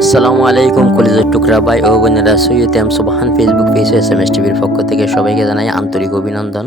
আসসালামু আলাইকুম কলিজার টুকরা ভাই ও বোনেরা, সৈয়দ এম সুবহান ফেসবুক পেজ ও SMS টিভির পক্ষ থেকে সবাইকে জানাই আন্তরিক অভিনন্দন,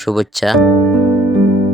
শুভেচ্ছা।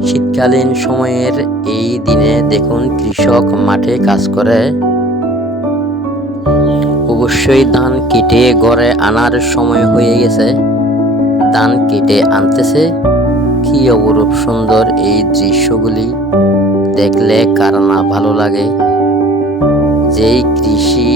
শীতকালীন সময়ের এই দিনে দেখুন কৃষক মাঠে কাজ করে, অবশ্যই ধান কেটে ঘরে আনার সময় হয়ে গেছে। ধান কেটে আনতেছে, কি অপরূপ সুন্দর এই দৃশ্যগুলি দেখলে কার না ভালো লাগে। যেই কৃষি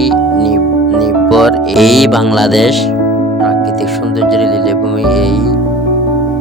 নির্ভর এই বাংলাদেশ, প্রাকৃতিক সৌন্দর্যের লীলাভূমি এই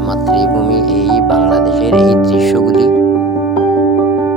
মাতৃভূমি এই বাংলাদেশের এই দৃশ্যগুলি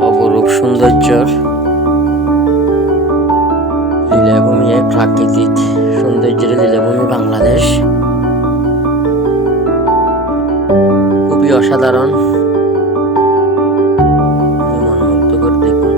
অপরূপ সৌন্দর্যের লীলাভূমি, এই প্রাকৃতিক সৌন্দর্যের লীলাভূমি বাংলাদেশ খুবই অসাধারণ, মনোমুগ্ধকর। দেখুন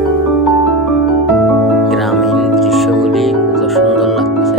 গ্রামীণ দৃশ্যগুলি কত সুন্দর লাগতেছে।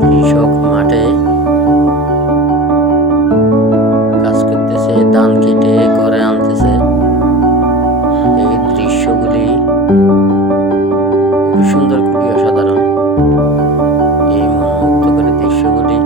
কৃষক মাঠে কাজ করতেছে, ধান কেটে ঘরে আনতেছে। এই দৃশ্যগুলি খুবই সুন্দর, খুবই অসাধারণ। এই মনোমুগ্ধকর দৃশ্যগুলি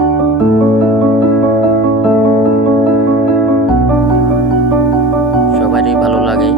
সবারই ভালো লাগে।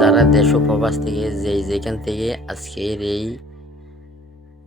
যারা দেশ ও প্রবাস থেকে যেখান থেকে আজকের এই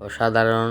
অসাধারণ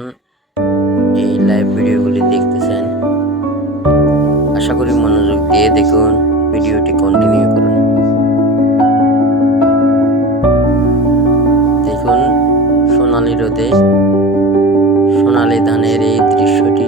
এই লাইভ ভিডিওগুলি দেখতেছেন, আশা করি মনোযোগ দিয়ে দেখুন, ভিডিওটি কন্টিনিউ করুন। দেখুন সোনালী রোদে সোনালী ধানের এই দৃশ্যটি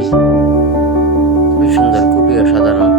খুবই সুন্দর, খুবই অসাধারণ।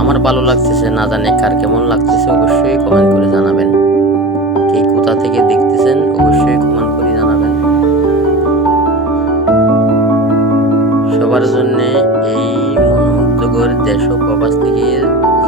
আমার ভালো লাগতেছে, না জানে কার কেমন লাগতেছে অবশ্যই কমেন্ট করে জানাবেন। কে কোথা থেকে দেখতেছেন অবশ্যই কমেন্ট করে জানাবেন। সবার জন্য এই মনোমুগ্ধকর দেশ ও প্রবাস থেকে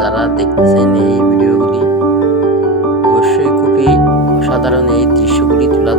যারা দেখতেছেন এই ভিডিওগুলি, অবশ্যই খুবই অসাধারণ এই দৃশ্যগুলি তুলে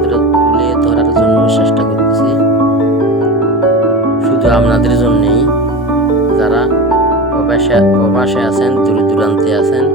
ধরার জন্য চেষ্টা করতেছি, শুধু আপনাদের জন্যই। যারা প্রবাসে আছেন, দূর দূরান্তে আছেন,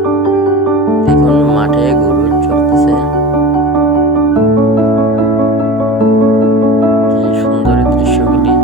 দেখুন মাঠে গরু চলতেছে, কি সুন্দর দৃশ্যগুলি,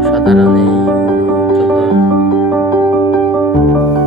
অসাধারণ এই মনোমুগ্ধকর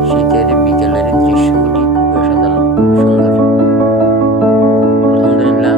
শীতের বিকেলের দৃশ্যগুলি খুবই অসাধারণ, খুব সুন্দর। আলহামদুলিল্লাহ,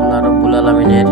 আল্লাহ রাব্বুল আলামিনের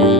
এই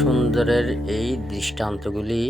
সুন্দরের এই দৃষ্টান্তগুলি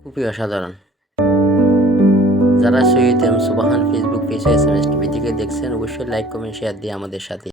খুবই অসাধারণ। যারা সৈয়দ এম সুবহান ফেসবুক পেজ SMS টিভি থেকে দেখছেন, অবশ্যই লাইক কমেন্ট শেয়ার দিয়ে আমাদের সাথে